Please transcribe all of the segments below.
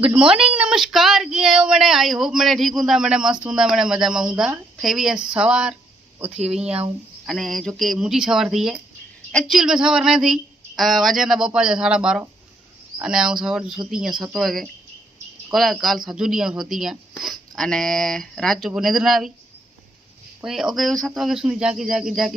Good morning नमस्कार कीअं आहियो मैडम आई होप मैडम ठीक हूंदा मैडम मस्त हूंदा मैडम मजा में हूंदा થઈ વી સવાર ઉઠી વઈ આવું અને જો કે મુજી સવાર થઈ है एक्चुअल में सवार नहीं थी वाजा बपा जा 12:30 અને હું સવાર સુતી ગયા 7 વાગે કાલ સાજુ દી સુતી ગયા અને રાત જો નિંદર ના આવી પછી ઓકે 7 વાગે સુધી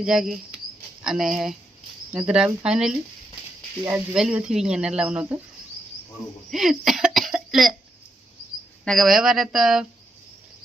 જાગી અને નિંદર આવી ફાઇનલી આજ વેલી ઉઠી વઈ ને લાવનો તો ना कि व्यवहार तो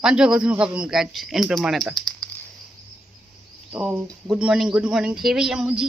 5 वागे उठने खबर मुझे आज इन प्रमाणे तो गुड मॉर्निंग थी वही है मुझी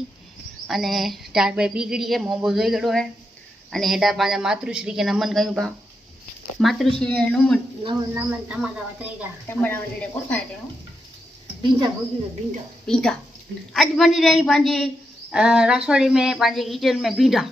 अने चार बाय पी गई है मोबो जोई गड़ो है अने हेडा पाजा मातृश्री के नमन कयूं बा मातृश्री नमन नमन तमादा वतरेगा टमड़ा वतरे कोसा है बींटा बोगी बींटा आज बनी रही पांजे रसोई में पांजे किचन में बींटा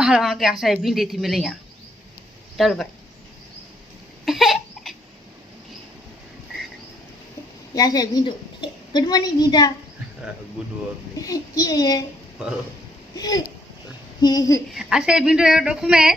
हाँ के आशा बींटे थी मिले यहाँ चलो भाई यहाँ से बींटो गुड मॉर्निंग बींटा गुड मॉर्निंग की है आशा बींटो ये डॉक्यूमेंट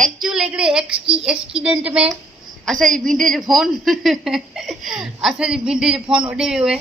एक्चुअल एकड़े एक्सीडेंट में आशा जी बींटे जो फोन आशा जी बींटे जो फोन उड़े हुए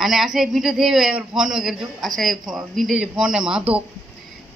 अने आशा बींटो थे हुए फोन वगैरह जो आशा बींटे जो फोन है माधो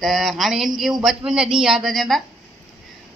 तो हाँ इनके वो बचपन जा डी याद आ जाता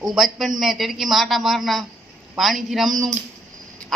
वो बचपन में तिड़की में आटा मारना पानी थी रमनू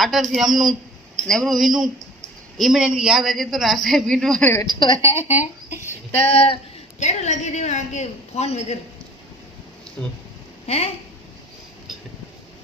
आटर थी रमनू नेवरू वीनू इमन इनकी याद आ जाए तो रास्ते बीट मारे बैठो है तो केड़ो लगे रे आगे फोन वगैरह हैं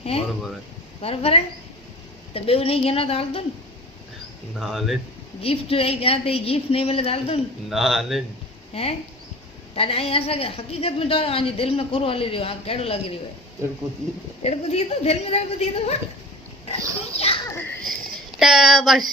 हैं बराबर है तो बेव नहीं घेना डाल दो ना ले गिफ्ट है जाते गिफ्ट नहीं मिले डाल दो ना ले हैं ताने आई आशा के हकीकत में तो आज दिल में कोरो वाली रही आ केड़ो लगी रही है तेड़को थी तो दिल में तेड़को थी तो बस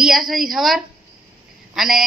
ई आशा जी सवार अने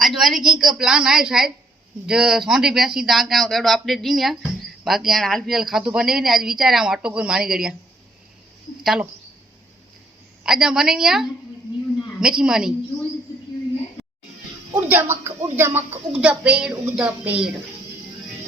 आज वाली कंक प्लान आयो शायद जो सोंटी प्यासी ता के तेड़ो अपडेट दीनिया बाकी हां हाल फिलहाल खातू बने ने आज विचार हम ऑटो कोई मानी गड़िया चलो आज हम बनेनिया मेथी मानी उगदा पेड़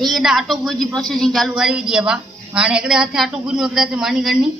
ये आटो गुजी प्रोसेसिंग चालू करी दी बा हाँ एकड़े हाथे आटो गुजनो एकड़े हाथे मानी करनी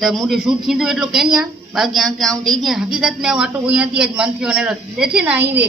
तो मुझे शूट थी तो एटलो कहनिया बाकी आके आऊं दे दिया हकीकत में आटो गुया थी आज मन थयो ने बैठे ना आई वे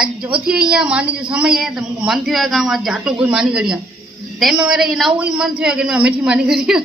आज जो थी यहाँ मानी जो समय है तो मन थयो है कि आज आटो गुज मानी करिया ते में मेरे ना वो मन थयो कि मैं मीठी मानी करिया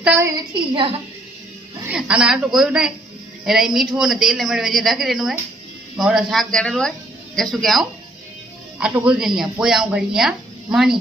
तो बैठी गया अने आटो कोई नहीं एड़ा मीठो ने तेल ने मेरे वेजे रखी देनो है मोड़ा शाक चढ़ेलो है जैसो के आऊं आटो कोई गनिया पोई आऊं घड़िया मानी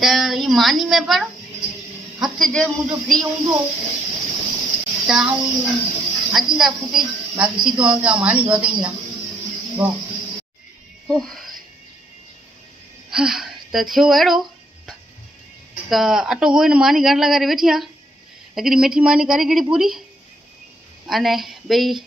तो ये मानी में पण हाथ जे मुझो फ्री हूंदो तो आऊं अचींदा फुटेज बाकी सीधो आऊं के मानी जो थी ना वो तो थियो एड़ो तो आटो गोई ने मानी गाड़ लगारे बैठिया एकड़ी मीठी मानी करी गड़ी पूरी अने बई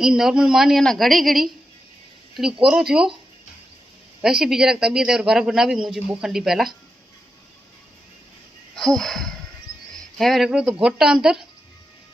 ई नॉर्मल मानी है ना घड़ी घड़ी थोड़ी कोरो थो वैसे भी जरा तबीयत और बराबर ना भी मुझे बुखंडी पहला हो है एकड़ो तो घोटा अंदर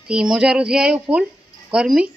थी मोजारो थी आयो फूल गर्मी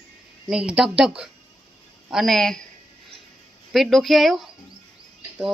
ने धक धक अने पेट डोखी आयो तो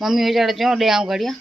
मम्मी वेचारे चो डे आऊं घड़िया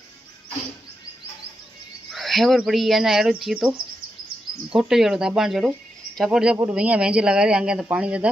हेवर पड़ी अना एड़ो थी तो घोटो जड़ो दबाण जड़ो चपड़ भैया वेंजे लगा रहे आगे तो पानी वधा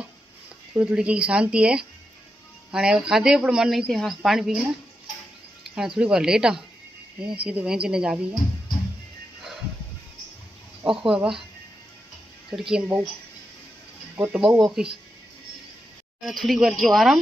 थोड़ी की शांति है हाँ खाधे पर मन नहीं थे हाँ पानी पीना हाँ थोड़ी बार लेट आ ये सीधो वेंजे ने जा भी ओखो है वाह थोड़ी बहु गोट बहु औखी थोड़ी बार क्यों आराम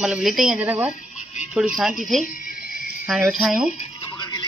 मतलब लेटे ही जरा बार थोड़ी शांति थी हाँ बैठा हूँ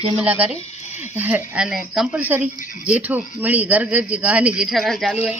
जमीला करे अने कंपलसरी जेठो मिली घर घर की कहानी जेठालाल चालू है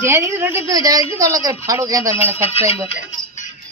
जेनी रोटी पे जाए की तो लगे फाड़ो कहता मैंने सब्सक्राइबर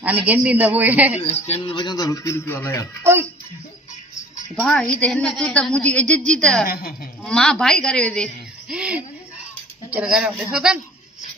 अने गेंदी द वो है चैनल वजन तो रुपया लाया ओए भाई ते ने तू तो मुझे इज्जत जीता मां भाई करे दे चल घर देखो तन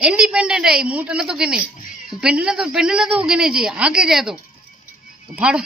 इंडिपेंडेंट है मूट न तो गिने पिंड न तो गिने जी आगे जाए तो फाड़ो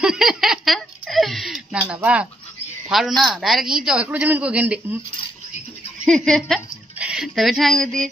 ना ना वाह फाड़ो ना डायरेक्ट ई तो एकड़ो जमीन को गिंडे तो बैठा थी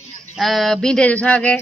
बींडे जो साग है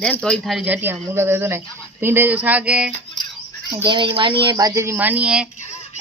देन तो ही थारी जाटिया मुगा दे दो ने ભીંડા जो શાક है जंहिंमें जी मानी है बाजरे जी मानी है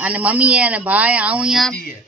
अने मम्मी है अने भाई आऊं यहाँ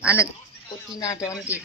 अने कुटी ना तो अंती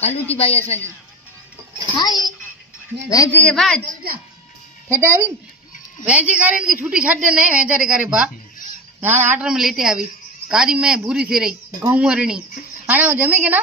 कालूटी बाई असांजी हाय वेंची के बाज ठेठे आवी वेंची करे इनकी छुट्टी छाड़ दे नहीं वेंचारे करे बा ना आटर में लेते आवी कारी में भूरी थी रही घऊं हरणी हाणे जमे के ना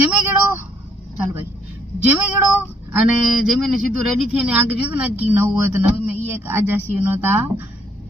जमे केड़ो चल भाई जमे केड़ो अने जमीने सीधो रेडी थी ने आगे जो ना की नव होय तो नवी में ई एक आजासी नता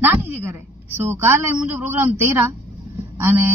नानी जी करे सो काले मुझो प्रोग्राम 13 अने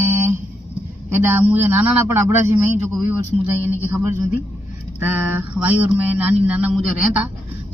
एडा मुझे नाना पण अबड़ासी में जो व्यूअर्स मुझे यानी की खबर जोंदी त वायूर में नानी नाना मुझे रहता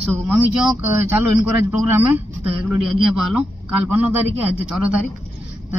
सो मम्मी चौक चालो इनकोराज प्रोग्राम है तो एकड़ो डी अगिया पालो काल 15 तारीख आज 14 तारीख तो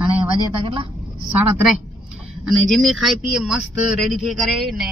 हाणे वाजे ता केटला 3:30 अने जमी खाई पीए मस्त रेडी थे करे ने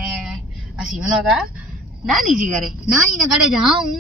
असी वनो था नानी जी करे नानी ने घरे जाऊं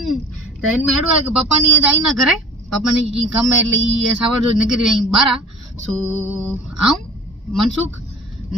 तो इनमें एडो है कि पापा ने जाई ना करे पापा ने की कम એટલે ઈ સાવર જો નીકળી વઈ 12 सो आऊं मनसुख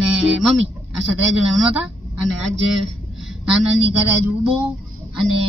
ने मम्मी असा 3 जणा वनो था अने आज नानानी करे आज उबो अने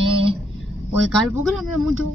ओए काल प्रोग्राम है मुझो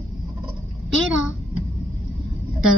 13 तो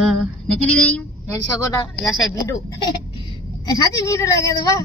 निकली वई मेरी सगोड़ा या से वीडियो साथी वीडियो लगे तो वाह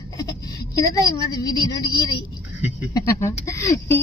इने तो मत वीडियो नोट की रही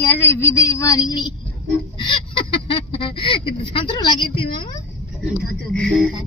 या से वीडियो मारिंगनी कितना संतरो लगी थी मामा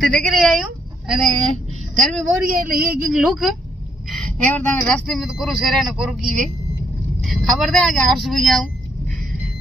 तो देख रही आयु अने घर में बोरी है એટલે એ એક લોક એવર તમે રસ્તે में तो करो सेरे ने करो कीवे खबर दे आगे 800 में आऊं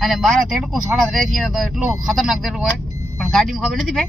अने 12 तेड़को 3:30 थी तो એટલો खतरनाक तेड़को है पण गाड़ी में खबर नहीं भाई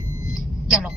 चलो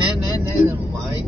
ने भाई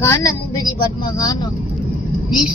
गाना मुबेड़ी पद्मा गाना प्लीज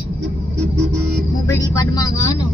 मुबेड़ी पद्मा गाना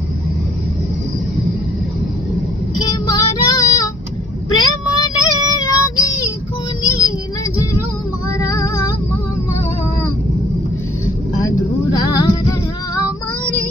के मारा प्रेम ने लागी कोनी नजरो मारा मामा अधूरा रहा मारी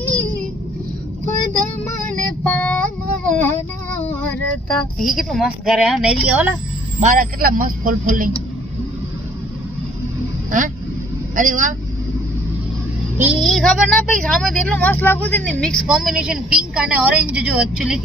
पद्मा ने पामवाना रता ये कितना मस्त घर है नेरी वाला मारा कितना मस्त फूल फूल नहीं हां अरे वाह ई खबर ना पई सामे એટલો મસ્ત લાગુ છે ને મિક્સ કોમ્બિનેશન પિંક અને ઓરેન્જ જો एक्चुअली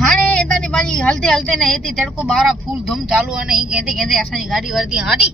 हाणे एतानी बाजी हलते हलते ने एती तड़को 12 फूल धूम चालू अने ई कहते कहते असानी गाड़ी वरती हाटी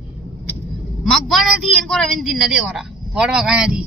मगवाणा थी इनकोरा विनती नदे वाला वडवा काया थी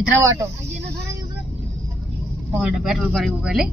इतरा वाटो और पेट्रोल भरेबो पहले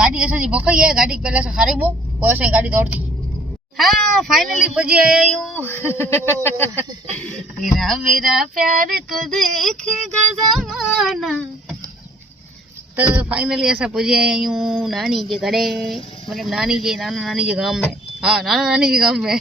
गाड़ी असानी बकई है गाड़ी पहले से खरीबो और से गाड़ी दौड़ती हाँ फाइनली पहुंच आयू मेरा मेरा प्यार को देखेगा जमाना तो फाइनली ऐसा पहुंच आयू नानी के घरे मतलब नानी के नाना नानी के गांव में हाँ नाना नानी के गांव में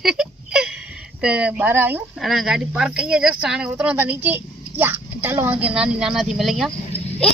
तो 12 आयू अना गाड़ी पार्क कई है जस्ट आने उतरो था नीचे या चलो आगे नानी नाना थी मिल गया ए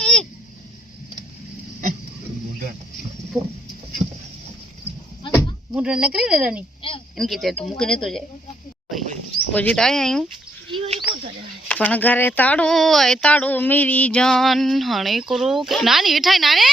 मुंडा नकरी रे रानी इनकी ते तो मुकने तो जाए पोजीत आए आयू पण घरे ताड़ो आए ताड़ो मेरी जान हाणे करो के नानी बिठाई नाने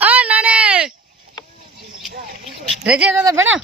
आ नाने रजे दादा बना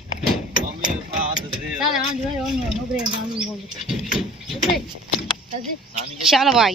चलो भाई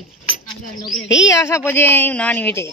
ही आशा पोजे नानी बेटे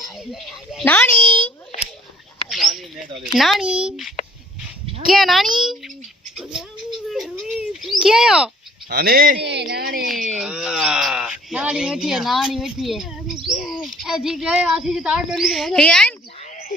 नानी नानी क्या नानी क्या यो नानी नानी नानी बैठी है ए ठीक है आसी से तार डोली है हे आइन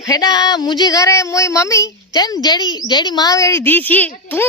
हेडा मुझे घरे मोई मम्मी चन जेडी जेडी मां वेडी दी छी तू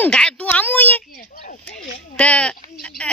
आमू है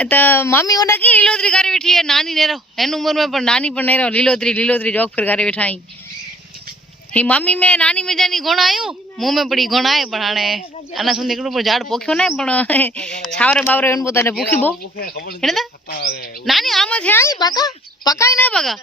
त मम्मी ओना की लीलोतरी करे बैठी है नानी ने रो एन उम्र में पर नानी पर नहीं रो लीलोतरी जोक फिर करे बैठाई ही मम्मी में नानी में जानी गुण आयो मुंह में पड़ी गुण आए पण हाणे अना सुन एकड़ो पर झाड़ पोख्यो ने पण छावरे बावरे एन पोताने पोखी बो हेने ता नानी आमा थे आई बाका पकाई ना बाका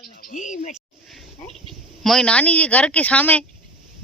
मोई नानी जी घर के सामने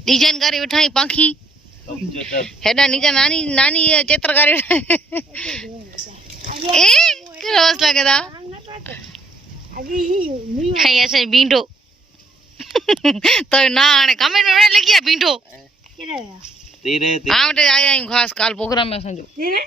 डिजाइन करे बैठाई पाखी हेडा नीचे नानी नानी चित्र करे ए क्रॉस लगे दा है ऐसे बींडो तो ना आने कमेंट में लगी है बींडो तेरे हां बेटे आया हूं खास काल प्रोग्राम में समझो तेरे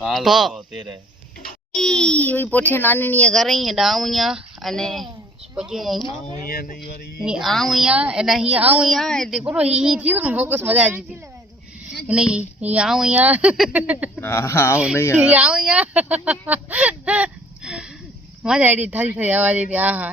काल तेरे ई ओई पोठे नानी ની ઘરે હી ડાવયા અને પછી આવું અહીંયા નહીં વારી ही आऊं यहाँ एडा ही आऊं यहाँ एडे करो ही थी तो फोकस मजा आ जीती नहीं ही आऊं यहाँ આવું નહીં ही आऊं यहाँ मजा आड़ी थारी थारी आवाज आई आ हा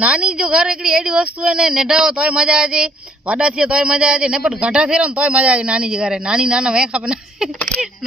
नानी जो घर एकड़ी एडी वस्तु है ने नेढाओ तोय मजा आ जाए वाडा थी तोय मजा आ जाए ने पर घटा थेरो तोय मजा आ जाए नानी जी घरे नानी नाना वे खपना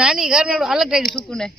नानी घर में अलग टाइप सुकून है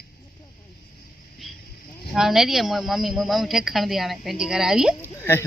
हां नेरी मोय मम्मी ठेक खण दी आने पेंटी घरे आवी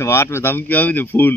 વાત में ધમકી આવી ને ફૂલ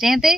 चेते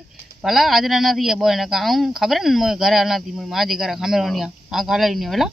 भला आज राना थी ये बोय ने कहूं खबर है मोय घरे आना थी मोय माजी घरे खमेरोनिया आ खाली ने वेला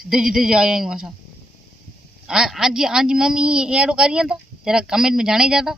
सीधे आया हूं वसा आज आज मम्मी एड़ो करिए था जरा कमेंट में जाने जाता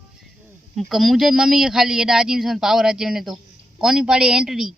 मुझे मम्मी के खाली एडा आज इंसान पावर अचे ने तो कोनी पड़े एंट्री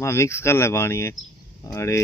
માં મિક્સ કર લે પાણી એ અરે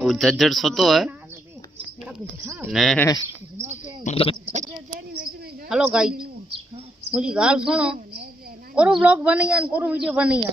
वो जज्जड़ सोतो है ने हेलो गाइस मुझे गाल सुनो करो ब्लॉग बनैया करो वीडियो बनैया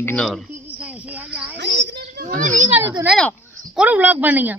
इग्नोर नहीं करे तो ना करो ब्लॉग बनैया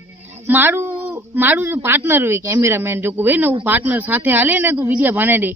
मारू जो पार्टनर हुए कैमरामैन जो को वे ना वो पार्टनर साथे हाले ने तू वीडियो बने दे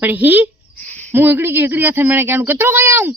पर ही मु एकड़ी हाथे मैंने कहनु केतरो गया हूं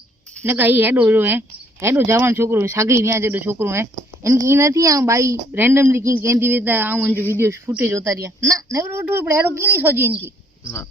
ने कही हेडो रो है हेडो जवान छोकरो सागरी न्या जेडो छोकरो है इनकी नथी आ बाई रैंडमली की केंती वेता आ उन जो वीडियो फुटेज होता रिया ना नेवर उठो पण हेडो की नहीं सोजी इनकी ना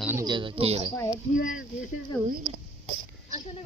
नानी जैसा की है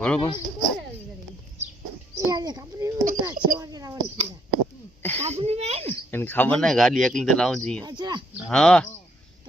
बरोबर इन खबर ना गाड़ी एकली तो लाऊं जी हां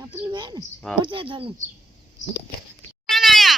अपनी बहन पता थानु आया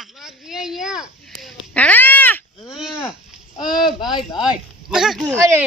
नाना ओ भाई अरे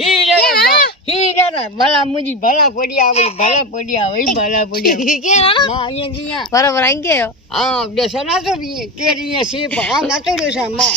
हीरा भला मुझी भला पड़ी आवे के नाना मां ये किया बराबर आएंगे हां देसना तो भी केरी से भाग ना तो देसा मां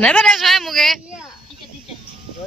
नता रे सोए मुगे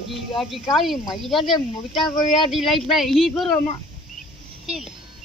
जी आजी काली मईरा दे मुगता को यादी लाइफ में ही करो मां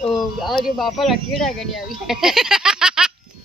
ओ आज बापा ला केड़ा गनी आई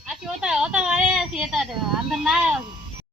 आची होता वाले सीता अंदर ना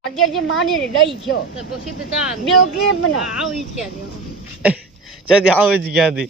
अजे जी मानी रे गई छो तो पोसी पे जान देव के बना आओ ई क्या दे जदी आओ जी क्या दी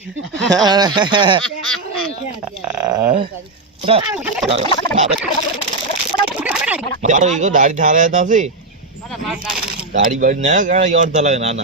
यार इको दाढ़ी थारे था से दाढ़ी बड़ी ना का और तला नाना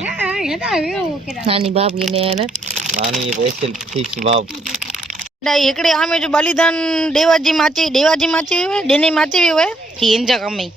नानी बाप की ने है नानी स्पेशल फिक्स बाप एकड़े आमे जो बलिदान देवाजी माची हुए देने माची हुए थी इंजा कमई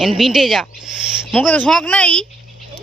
इन बींटे जा मुके तो शौक ना ही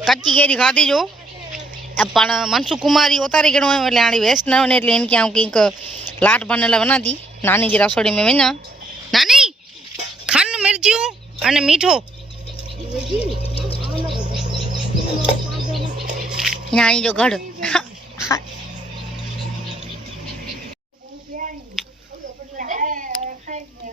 कच्ची केरी खाती जो पण मनसुख कुमारी उतारी गणो એટલે આણી વેસ્ટ ના ને એટલે એને કે આમ કંઈક લાટ બનેલા બનાતી નાની जी રસોડી में વેના નાની ખાંડ મિર્ચીઓ અને મીઠો નાની જો ગઢ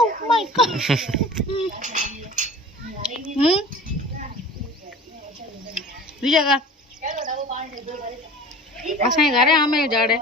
Oh my god. બીજા કા અસાઈ ઘરે અમે જાડે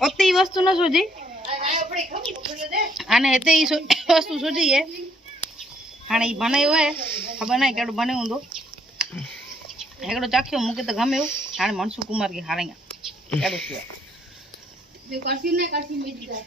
ઓતી વસ્તુ ન સોજી આને એતે ઈ વસ્તુ સોજી હે હાણે ઈ બનાયો હે ખબર નહીં કેડો બને હું તો એકડો ચાખ્યો મુકે તો ગમે હાણે मनसुख कुमार के हारेगा केडो છે બે કાઠી ને કાઠી મે દીધા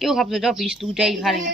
क्यों खाप तो जाओ पीस तू जाई खाएगा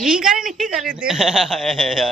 ये करे नहीं करे दे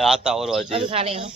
आता और अच्छे खा लेंगे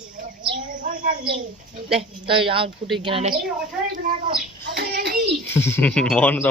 दे तो जाओ फुटे गिरा दे मोहन तो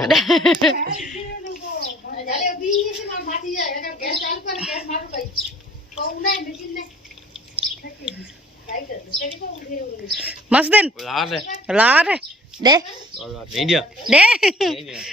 जाले अभी ये से मार माटी जाए अगर गैस चालू कर गैस मारो भाई कौन ना मशीन ने मस्त दिन लार दे इंडिया दे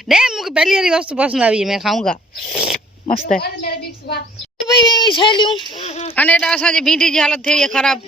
दे मुझे पहली वाली वस्तु पसंद आई है मैं खाऊंगा मस्त है भाई मैं छेलियो अने डासा जे भींटी जी हालत थई खराब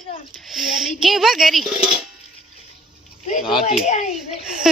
के बा गरी हाथी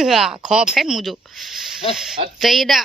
हां खौफ है मुझो तो एडा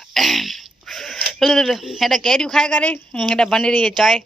एडा कैरी खाए करे एडा बन रही है चाय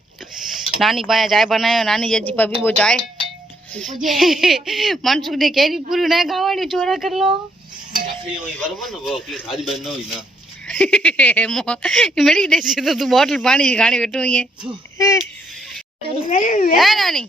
नानी पाया चाय बनायो नानी जी पी वो चाय मनसुख ने कैरी पूरी ना खावानी चोरा कर लो बराबर ना वो की खाली बन हुई ना मिड़ी दे तो तू बॉटल पानी की गाड़ी बैठो ये नानी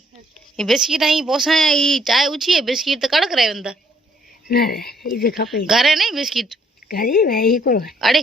ये बिस्किट आई पोसा ये चाय ऊंची है बिस्किट तो कड़क रहे बंदा इसे खपे घरे नहीं बिस्किट घरे भाई को अरे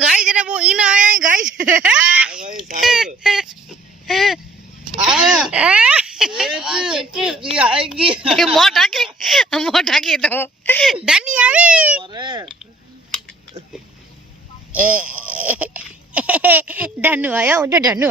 गाइस रे वो इन आया है गाइस आएगी मोटा के तो धनी आवी धनु आयो आ धनु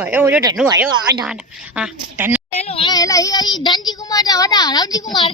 हां धनु हेलो ये धनजी कुमार जा वडा रावजी कुमार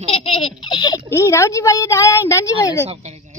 ई रावजी भाई दा आया धनजी भाई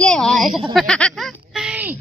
के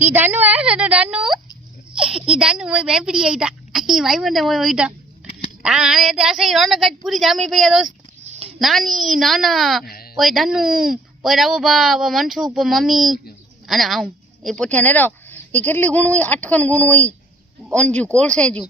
ई धनु आया तो धनु ई धनु वो बेपड़ी आई था ई भाई बंदे वो होईटा हाणे ते असे रौनक पूरी जामी पई है दोस्त नानी नाना पोइ धनु पोइ रवो बा मनसुख पोइ मम्मी अने आऊं ए पुठियां ने रहो ई केटली गुण हुई 8 खन गुण हुई ओनजू कोलसे जू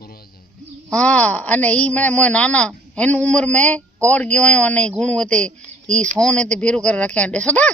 हाँ अने ई मने मोय नाना हिन उम्र में कोड़ गयो आयो अने गुण होते ई सोन ते भेरो कर रख्या ॾिसो था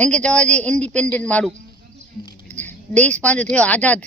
इनके चवा जी इंडिपेंडेंट माड़ू देश पांजो थियो आजाद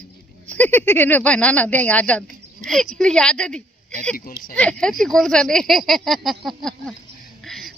इनमें पा नाना थे आजाद इनकी आजादी हैप्पी कोलसा दे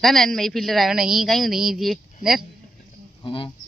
तने में फिल्टर आयो ने ही कयूं नहीं जी ने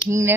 ही ने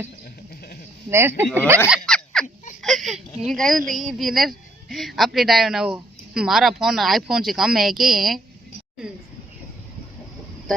ही कयूं नहीं जी ने अपडेट आयो ना वो मारा फोन आईफोन से कम है के त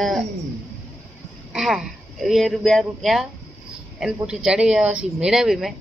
हाँ ये रुपया एन पुठी चढ़ी वियासीं मेड़ावी में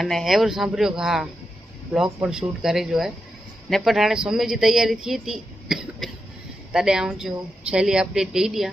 अने हेवर सांभळ्यो के हाँ ब्लॉग पण शूट करे जो है ने पण हाणे सुम्हे जी तैयारी थी थी तॾहिं आऊं जो छेली अपडेट ॾेई ॾियां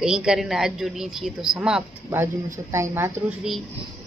कहीं કરીને आज जो ॾींहुं थिए तो समाप्त बाजू में सुताई मातृश्री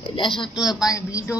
एॾा सुतो है पाण बीठो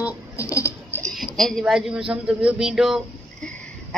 ऐं जी बाजू में सुम्हंदो ॿियो बीठो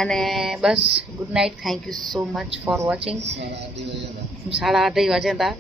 अने बस good night thank you so much for watching 8:30 वजन था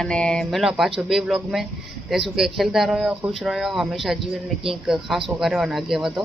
अने मिलो पाछो बे ब्लॉग में तेसु के खेलता रहो खुश रहो हमेशा जीवन में कंहिं ख़ासो करो अने अॻियां वधो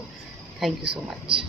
थैंक यू सो मच।